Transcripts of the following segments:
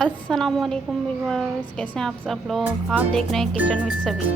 अस्सलामुअलैकुम व्यूअर्स, कैसे हैं आप सब लोग। आप देख रहे हैं किचन विद सभी।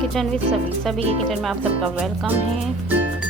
किचन विद सभी के किचन में आप सबका वेलकम है।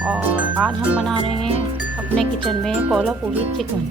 और आज हम बना रहे हैं अपने किचन में कोल्हापुरी चिकन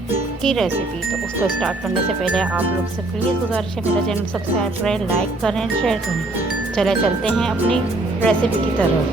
की रेसिपी। तो उसको स्टार्ट करने से पहले आप लोग से प्लीज़ गुजारिश है, मेरा चैनल सब्सक्राइब करें, लाइक करें, शेयर करें। चले चलते हैं अपनी रेसिपी की तरफ।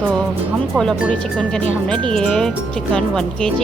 तो हम कोल्हापुरी चिकन के लिए हमने लिए चिकन 1 kg,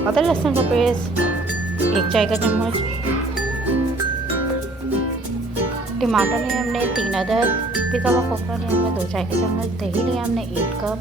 अदरक लहसुन का पेस्ट 1 चाय का चम्मच, टमाटर लिए हमने 3 अदद, पिसा हुआ खोपरा लिया हमने 2 चाय के चम्मच, दही लिया हमने 1 कप,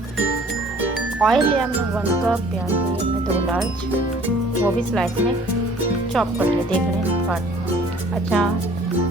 ऑयल लिया हमने 1 कप, प्याज लिए हमने 2 लार्ज, वो भी स्लाइस में चॉप कर लिए, देख लें काट। अच्छा,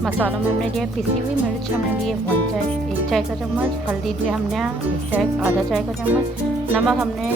मसालों में हमने लिया पिसी हुई मिर्च हमने लिए 1 चाय का चम्मच, हल्दी लिया हमने आधा चाय का चम्मच, नमक हमने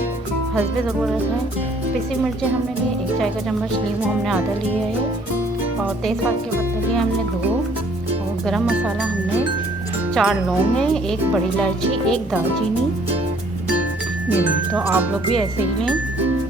हस्बे ज़रूरत है, पिसी मिर्चें हमने लिए 1 चाय का चम्मच, नींबू हमने आधा लिए है, और तेज़पात के पत्ते लिए हमने 2, और गरम मसाला हमने 4 लौंग है, 1 बड़ी इलायची, 1 दालचीनी। तो आप लोग भी ऐसे ही लें।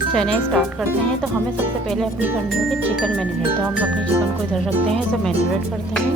चने स्टार्ट करते हैं। तो हमें सबसे पहले अपनी करनी होगी चिकन मैरिनेट। तो हम अपने चिकन को इधर रखते हैं, इसे मैरिनेट करते हैं।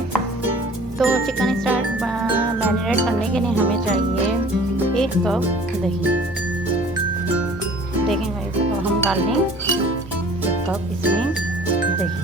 तो चिकन मैरिनेट करने के लिए हमें चाहिए 1 कप दही। देखें भाई, तो हम डाल दें 1 कप इसमें दही।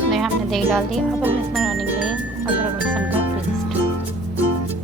नहीं, हमने दही डाल दी। अब हम इसमें डालेंगे अदरक लहसुन का पेस्ट।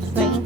सही,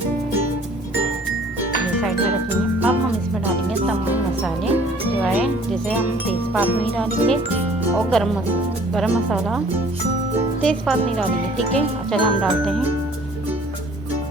ये साइड में रखेंगे। अब हम इसमें डालेंगे तमाम मसाले जो है, जैसे हम तेज़पात नहीं डालेंगे, और गरम मसाला तेज़पात नहीं डालेंगे, ठीक है। अच्छा, हम डालते हैं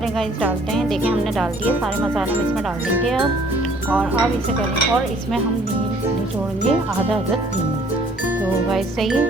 गाइस, डालते हैं। देखिए, हमने डाल दिए सारे मसाले, हम इसमें डाल देंगे अब इसे करें। और इसमें हम निचोड़ेंगे आधा अदद नींबू। तो गाइस सही है,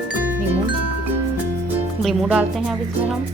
नींबू डालते हैं अब इसमें हम।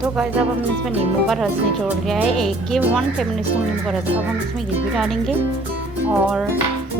तो गाइस, अब हमने इसमें नींबू का रस निचोड़ लिया है, 1 टेबल स्पून नींबू का रस। अब हम इसमें ये भी डालेंगे, और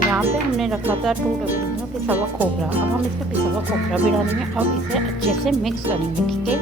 यहाँ पे हमने रखा था 2 टेबल स्पून पिसा हुआ खोपरा। अब हम इसमें पिसा हुआ खोपरा भी डालेंगे। अब इसे अच्छे से मिक्स करेंगे, ठीक है।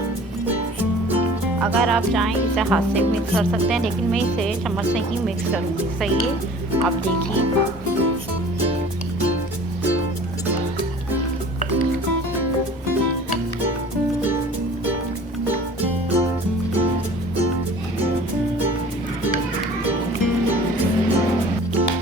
अगर आप चाहें इसे हाथ से मिक्स कर सकते हैं, लेकिन मैं इसे चम्मच से ही मिक्स करूँगी। सही है, आप देखिए।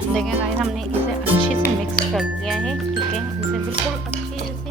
देखिए गाइस, हमने इसे अच्छे से मिक्स कर दिया है, ठीक है। इसे बिल्कुल अच्छे से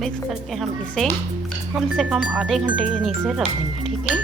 मिक्स करके हम इसे कम से कम आधे घंटे के नीचे रख देंगे, ठीक है।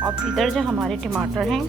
अब इधर जो हमारे टमाटर हैं,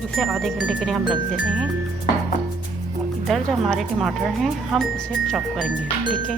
इसे आधे घंटे के लिए हम रख देते हैं। और इधर जो हमारे टमाटर हैं, हम उसे चॉप करेंगे, ठीक है।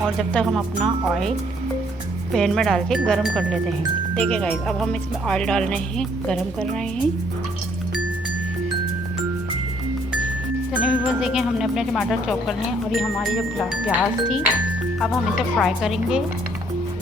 और जब तक हम अपना ऑयल पैन में डाल के गरम कर लेते हैं। देखिए गाइस, अब हम इसमें ऑयल डाल रहे हैं, गरम कर रहे हैं। चलिए भी बस, देखिए हमने अपने टमाटर चॉप कर लिए। अभी हमारी जो प्याज थी, अब हम इसे फ्राई करेंगे।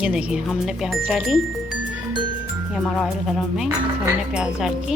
ये देखिए, हमने प्याज डाली, ये हमारा ऑयल गरम है, इसमें हमने प्याज डाल के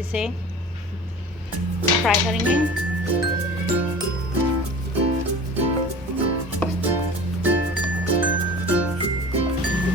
इसे फ्राई करेंगे।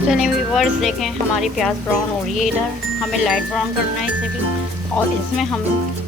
चलिए व्यूअर्स, देखें हमारी प्याज ब्राउन हो रही है। इधर हमें लाइट ब्राउन करना है इसे भी। और इसमें हम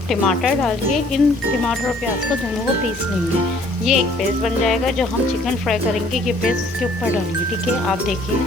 टमाटर डाल के इन टमाटर और प्याज को दोनों को पीस लेंगे। ये एक पेस्ट बन जाएगा। जो हम चिकन फ्राई करेंगे, ये पेस्ट उसके ऊपर डालेंगे, ठीक है। आप देखिए,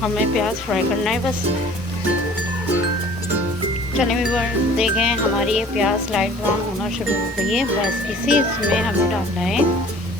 हमें प्याज फ्राई करना है बस। चलिए व्यूअर्स, देखें हमारी ये प्याज लाइट ब्राउन होना शुरू हो गई है। बस इसी इसमें हमें डालना है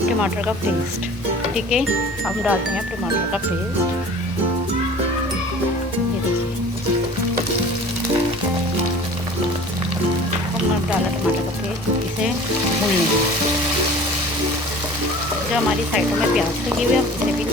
टमाटर का पेस्ट, ठीक है। हम डालते हैं टमाटर का पेस्ट। डाला टमाटर का पेस्ट, इसे भूनेंगे। जो हमारी साइडों में प्याज लगी हुई है, हम इसे भी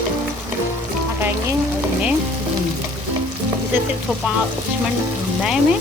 हटाएंगे और इन्हें भूनेंगे। इसे सिर्फ 5 मिनट भूनना है हमें।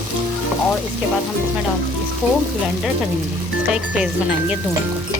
और इसके बाद हम इसमें इसको ब्लेंडर करेंगे, इसका एक पेस्ट बनाएंगे दोनों को।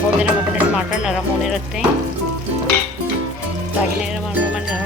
और देर हम अपने टमाटर नरम होने रखते हैं, ताकि नरम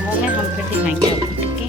होंगे हम फिर दिखाएंगे आपको, ठीक है।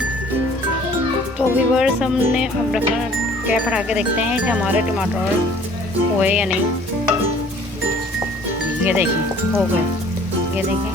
तो व्यूअर्स, हमने अब रखा कैप हटा के देखते हैं कि हमारे टमाटर हुए या नहीं। ये देखिए हो गए, ये देखिए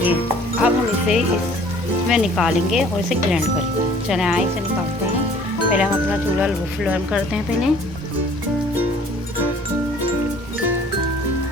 ये। अब हम इसे इसमें निकालेंगे और इसे ग्राइंड करेंगे। चले आए इसे निकालते हैं। पहले हम अपना चूल्हा लो फ्लेम करते हैं पहले।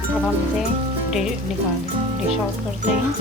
अब हम इसे डिश आउट करते हैं।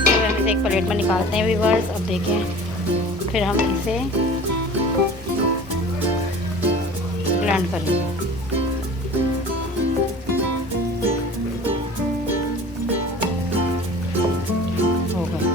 अब हम इसे एक प्लेट में निकालते हैं व्यूअर्स। अब देखें, फिर हम इसे ब्लेंड करेंगे। हो गया,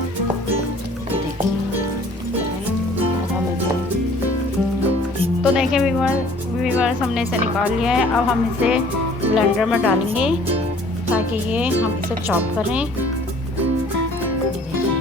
ये देखिए। अब हम इसे, तो देखिए व्यूअर्स हमने इसे निकाल लिया है। अब हम इसे ब्लेंडर में डालेंगे ताकि ये हम इसे चॉप करें। ये देखिए,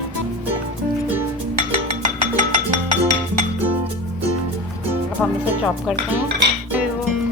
अब हम इसे चॉप करते हैं।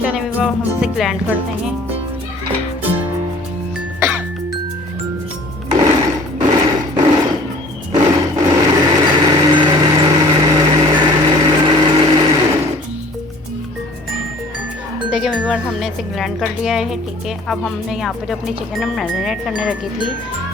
चलिए व्यूअर्स हम इसे ग्राइंड करते हैं। देखिए व्यूअर्स हमने इसे ग्राइंड कर लिया है, ठीक है। अब हमने यहाँ पे जो अपनी चिकन हम मैरिनेट करने रखी थी,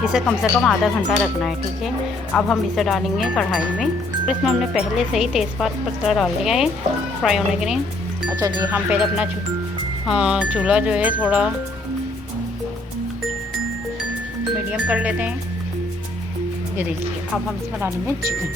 इसे कम से कम आधा घंटा रखना है, ठीक है। अब हम इसे डालेंगे कढ़ाई में। इसमें हमने पहले से ही तेज़पात पत्ता डाल दिया है फ्राई होने के लिए। अच्छा जी, हम पहले अपना चूल्हा जो है थोड़ा मीडियम कर लेते हैं। ये देखिए, अब हम इसमें डालेंगे चिकन।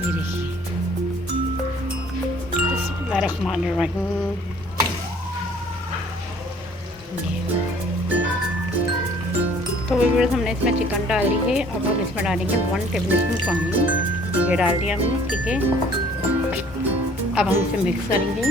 ये देखिए, बिस्मिल्लाहिर्रहमानिर्रहीम। तो व्यूअर्स हमने इसमें चिकन डाल दी है। अब हम इसमें डालेंगे 1 टेबलस्पून पानी। ये डाल दिया हमने, ठीक है। अब हम इसे मिक्स करेंगे।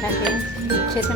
ताकि अच्छे से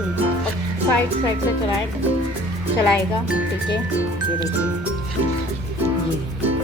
साइड से चलाएगा, ठीक है। ये देखिए, ये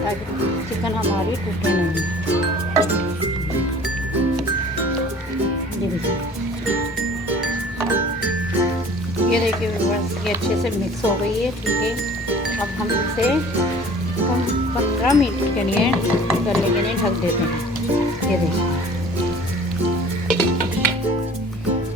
ताकि चिकन हमारी टूटे नहीं। ये देखिए, ये देखिए व्यूअर्स, ये अच्छे से मिक्स हो गई है, ठीक है। अब हम इसे 15 मिनट के लिए करने के लिए ढक देते हैं। ये देखिए,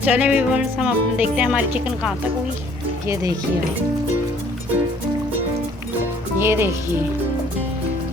चलिए व्यूअर्स हम अब देखते हैं हमारी चिकन कहाँ तक हुई। ये देखिए, ये देखिए,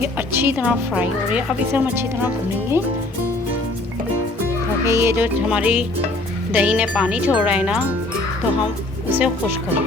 ये अच्छी तरह फ्राई हो रही है। अब इसे हम अच्छी तरह भूनेंगे क्योंकि ये जो हमारी दही ने पानी छोड़ा है ना, तो हम उसे खुश करें।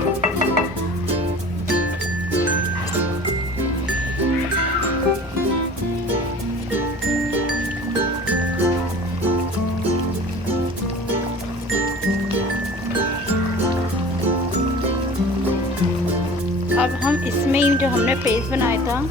अब हम इसमें ही जो हमने पेस्ट बनाया था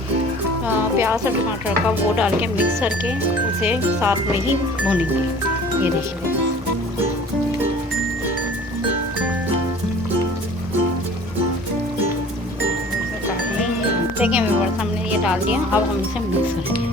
प्याज और टमाटर का, वो डाल के मिक्स करके उसे साथ में ही भूनेंगे। ये देखिए, देखिए व्यूअर्स हमने ये डाल दिया। अब हम इसे मिक्स करेंगे।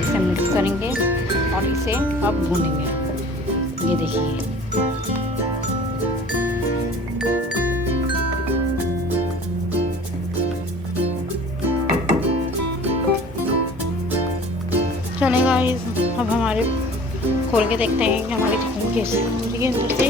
इसे मिक्स करेंगे और इसे अब भूनेंगे। ये देखिए, चले गाइस, अब हमारे खोल के देखते हैं कि हमारी चिकन कैसे हो रही है अंदर से।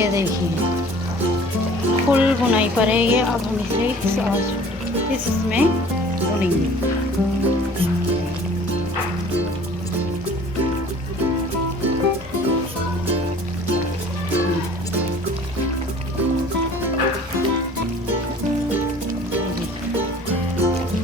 ये देखिए, फुल भुनाई पर है ये। अब हम इसे इसमें भुनेंगे।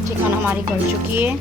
चिकन हमारी गल चुकी है।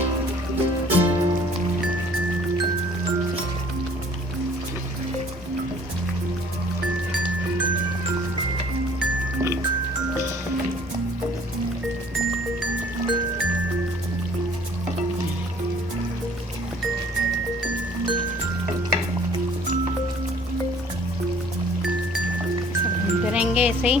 करेंगे ऐसे ही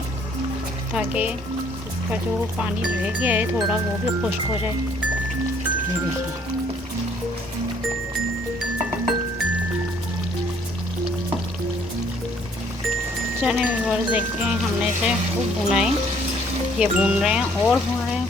ताकि इसका जो पानी रह गया है थोड़ा, वो भी खुश्क हो जाए। ये देखिए, चने व्यूअर्स देखते हैं, हमने इसे खूब भुना है, ये भून रहे हैं और भून रहे हैं,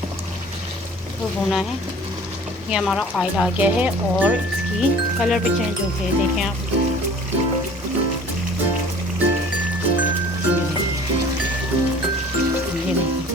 वो भुना है। ये हमारा ऑयल आ गया है और इसकी कलर भी चेंज हो गया है, देखें आप। ये देखिए,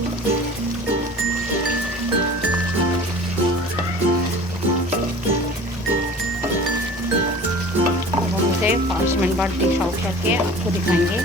अब हम इसे 5 मिनट बाद डिश आउट करके आपको दिखाएंगे।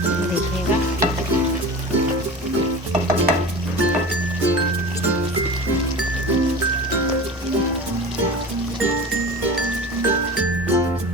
ये देखिएगा,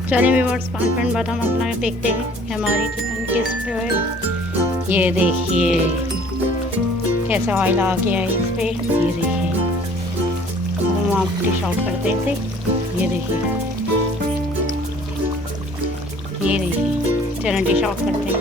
चलिए व्यूअर्स 5 मिनट बाद हम अपना देखते हैं हमारी चिकन किस पे है। ये देखिए कैसा ऑयल आ गया है इस पे, ये देखिए। हम आप डिश आउट करते हैं इसे, ये देखिए, ये देखिए। चलिए डिश आउट करते हैं।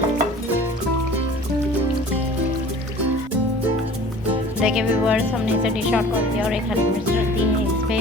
देखिए व्यूअर्स, हमने इसे डिश आउट कर दिया और एक हरी मिर्च रख दी है इस पे।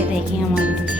ये देखिए हमारी डिश,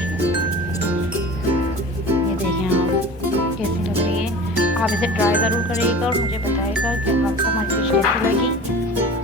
कैसी लग रही है। आप इसे ट्राई ज़रूर करिएगा और मुझे बताइएगा कि आपको हमारी डिश कैसी लगी।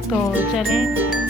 तो चलें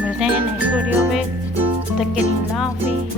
मिलते हैं नेक्स्ट वीडियो पे, तब तक के लिए अल्लाह हाफिज़।